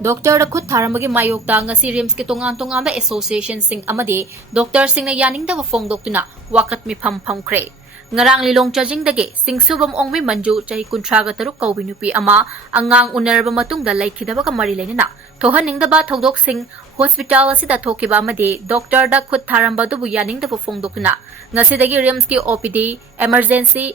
Doctor Khut Tharambagi Mayokta ngasi Rims ki tongan ba association sing amadi Doctor Singna Yaningdaba Phongdoktuna Wakat Meepham Phamkhre ngarang lilong charging dage singsubam ongmi manju chahi kuntraga taruk kaubi nupi ama angang unarba matungda laikhidaba ka mari leina thohaningdaba thodok sing hospital asida thokiba amadi Doctor da Khut Tharambadu bu Yaningdaba Phongdoktuna ngasi dagi Rims ki OPD emergency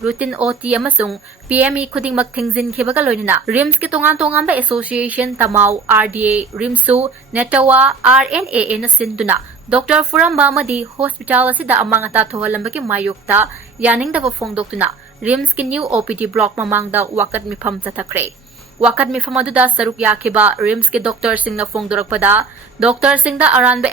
routine OT amasung PME khudingmak thingzin khibaga loina Rims ki tongan ba association tamau RDA Rimsu Netawa RNA na sinduna Dr. Furamba amadi hospital asida amang ata thohalambaki Mayokta Yaningdaba Phongdoktuna Rims ki new OPD block mamangda Wakat Meepham chathakre Wakat Meepham aduda saruk yakhiba Rims ki Dr. Singna phongdorakpada Dr. Singda aranba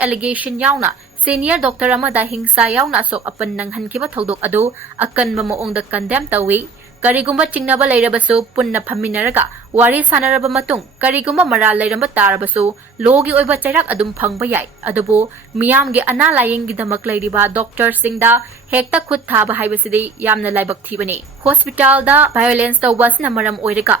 allegation yauna senior doctor amada hingsa yauna sok apan nanghankiba thodok adu akan mamoongda condemn tawi karigumba chingnaba leirabasu punna phaminaraga wari sanaraba matung karigumba maral leiramba tarabasu logi oiba chairak adum phangba yai adubu miyamge ana layeng gidamak leiriba Dr. Singda hekta khut thaba haibasidi yamna laibak thibani hospital da violence tawbasna maram oiraga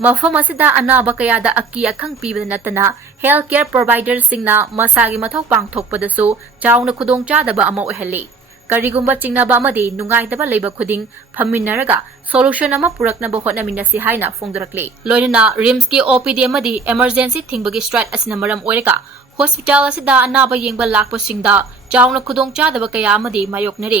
mafam asida anaba kayada akki akhang pibada natana healthcare provider singna masagi mathau pangthokpadasu chauna khudong chadaba ama oihali karigumba chingnaba amadi nungaidaba leiba khuding phaminaraga solution ama puraknaba hotnaminasi haina phongdorakle loinana Rims ki OPD amadi emergency thingbagi strike asina maram oireka hospital asida anaba yengba lakpa singda chauna khudong chadaba kaya amadi mayoknare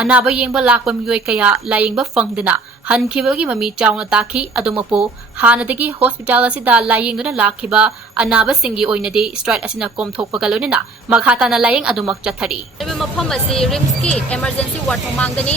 anaba yengba lakpa miyoi kaya layengba phangdana hankhibagi mami chauna takhi adumapo hanadagi hospital asida layengduna lakhiba anaba singi oinadi strike asina komthokpaga loinana makhatana layeng adumak chathari mafam asi Rims ki emergency ward mamangdani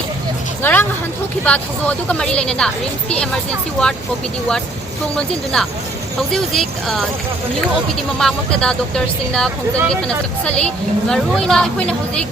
ngarang hanthokiba thogo adu kamari leinana Rims ki emergency ward OPD ward thonglonjinduna hauzik new OPD mamangmakda Dr. Singna khongjangi thana saksali maruina aikoina hauzik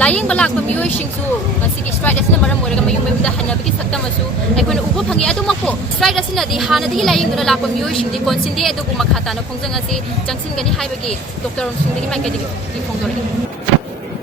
layeng balak pamiyoi singsu masigi strike asina maram oraga mayum mayumda hanabiki saktamasu aikoina ubo phangi adumako strike asina di hanadi layeng duna lak pamiyoi singdi konsindi adu kumakhata na khongjang asi jangsin haibagi Dr. Singdagi maikadi di khongdori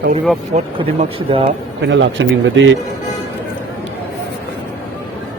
Tauriba pot khudimaksida pena laksaning badi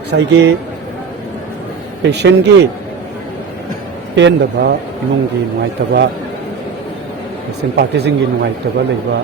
saigi patient gi pen daba nunggi nuai taba sympathizing gi nuai taba leiba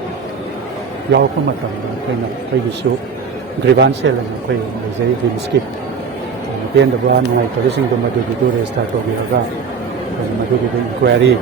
yaw ko matam pena paigi su grievance la koi lejai dimski pen daba nuai taba sing do madu du restart ho gaga madu gi inquiry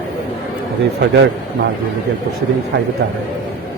the further ma gi legal proceeding khai bata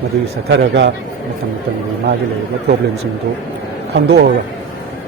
madu satharaga matam ma gi leiba problems indu khangdo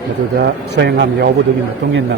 madu da soyangam yawbudu gi matungin na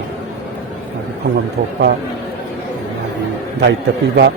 khangam thokpa dai tapiba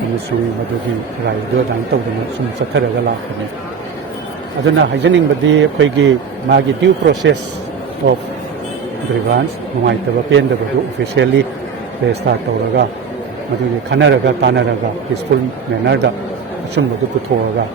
amasung madugi rai do dang tawdana sum satharaga lakhani aduna haijaning badi akhoi magi due process of grievance numai taba pen da bu officially start tawraga madugi khanaraga tanaraga peaceful manner da sum badu puthoraga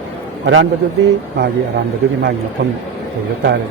aran badudi magi mafam tare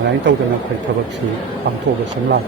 ngai tawdana khoi thabak si pangthoga samla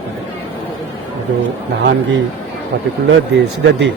adu nahangi particular day sidadi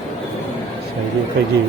sai kai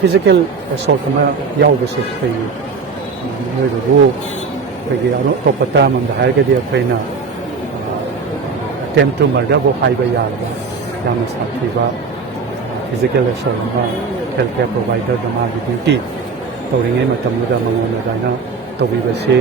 physical assault ma yaw bese kai noi do kai aro topata man da hai ga dia kaina attempt to murder bo hai ba ya ba yam sa ba physical assault ma healthcare provider da ma duty tawringai matam da mangona da na tobi bese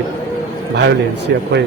violence akhoi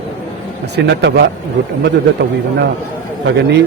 asinataba root amadu da tobi bana pagani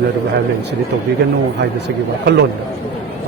level violence ni tobigano haida sagi wa khalon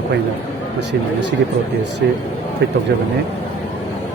apaina machine ni sigi protest se fit tobjabane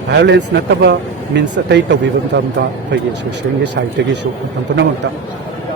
violence nataba means atai tobiba tamta phagi social ngi side tagi su tampanamta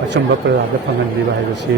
achamba prada da phangan li ba haida se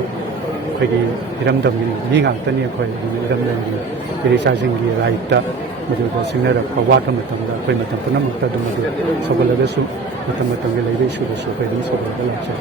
phagi iramdam ni ngantani khoi iramdam ni researching gi right ta madu da sinera kawata matamda khoi matam panamta da madu sobalaga su matam gi leibe su su khoi dum sobalaga la cha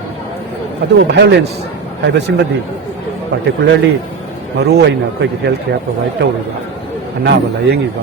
adu violence haibasimbadi particularly maru aina koi healthcare provide tawriba anaba la yengiba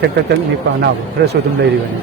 tek ni pa anaba preso dum leiri bani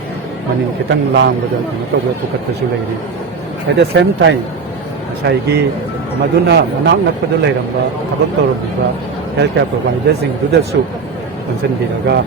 mani kitang lang bada tawga tukat su leiri at the same time sai gi maduna manak nak padu leiramba thabak tawriba healthcare provider sing dudal su concern diraga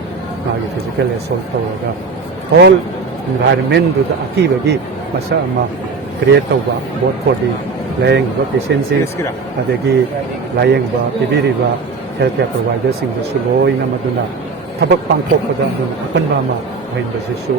magi physical assault tawraga whole environment du da akibagi masa ama create tawba both for the layeng patient adagi layeng pibiriba healthcare provider sing the suloi na maduna thabak pangkok pada apan ma hain basisu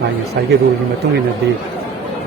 ngai sai ge rule ni matung ina di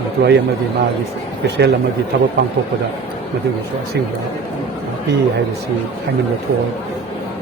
employee amadi ma gi special amadi thabak pangkok pada madu gi sing pi hai basi hanin the to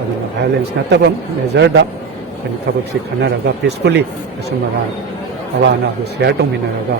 aduna violence na tabam measure da ani thabak si khanaraga peacefully asumara awana go share tong minaraga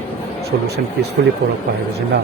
solution peacefully porak pa hai basina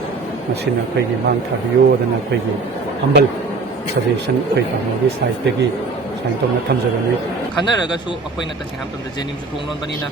machine kai gi mang thabiyo dana kai gi humble suggestion kai ta mo gi side te gi sign tong na thamjagani खनरगसु अखोइना तसिंग हमतम जेनिम सु थोंगलोन बनिना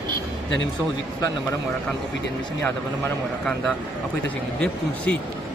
जेनिम सु होजिक फ्लान number मोरा कान OP admission यादबन number मोरा कानदा अखोइ तसिंग लेप Kumsi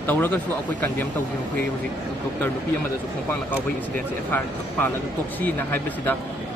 तौरगसु अखोइ condemn तौजि अखोइ होजिक doctor नुपी अमदसु खोंपांग ना कावै incident से FR पालग taxi ना हाइबसिदा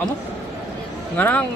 अमुक ngarang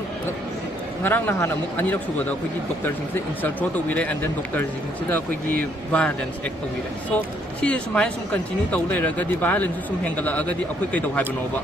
ngarang na hana muk anirak suba da akhoi doctor sing se insult throw to wire and then doctor sing se da akhoi gi violence act to wire so si sumai sum continue to le raga di violence sum hengala aga di akhoi kai do hai bano ba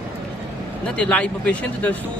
nate lai ba patient da su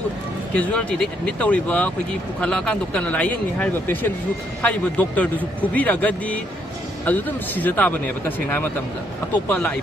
casualty de admit to riba akhoi gi pukhala kan doctor na lai ni hai ba patient su hai ba doctor du su kubi raga di adudam sijata bane ba ta sena matam da atopa lai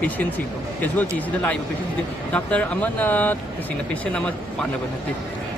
patient sing casualty sida lai ba patient de doctor amana sing na patient ama pana ba nate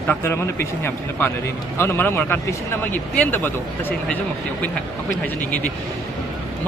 doctor amana patient yam sina pana re ni auna mara mara kan patient ama gi pen da ba do ta sing haijam makti akwin haijam ningi di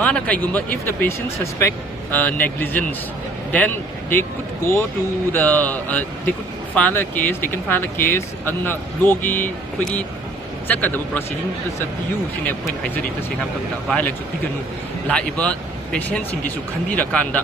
mana kai gumba if the patient suspect negligence then they could go to the they could file a case they can file a case an logi khoi chaka da proceeding to satiu sine point haijari ta sing ham ta violence piganu la iba patient sing gi su khanbi ra kanda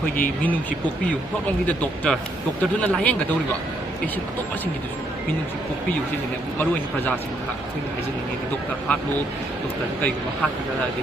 khoi gi minum si popiu not only the doctor tu na layeng ga doriba patient atop sing gi su minum si popiu sine maru ni praja sing ha khoi haijani ni doctor hat lo doctor kai ga hat da di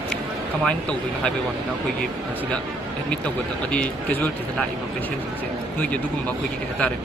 kamain to na haibe wan na khoi gi sida admit to ga adi casualty da lai ba patient se noi ge dugum ba khoi gi ka tare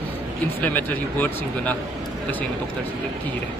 inflammatory words sing na ta sing doctor sing ki re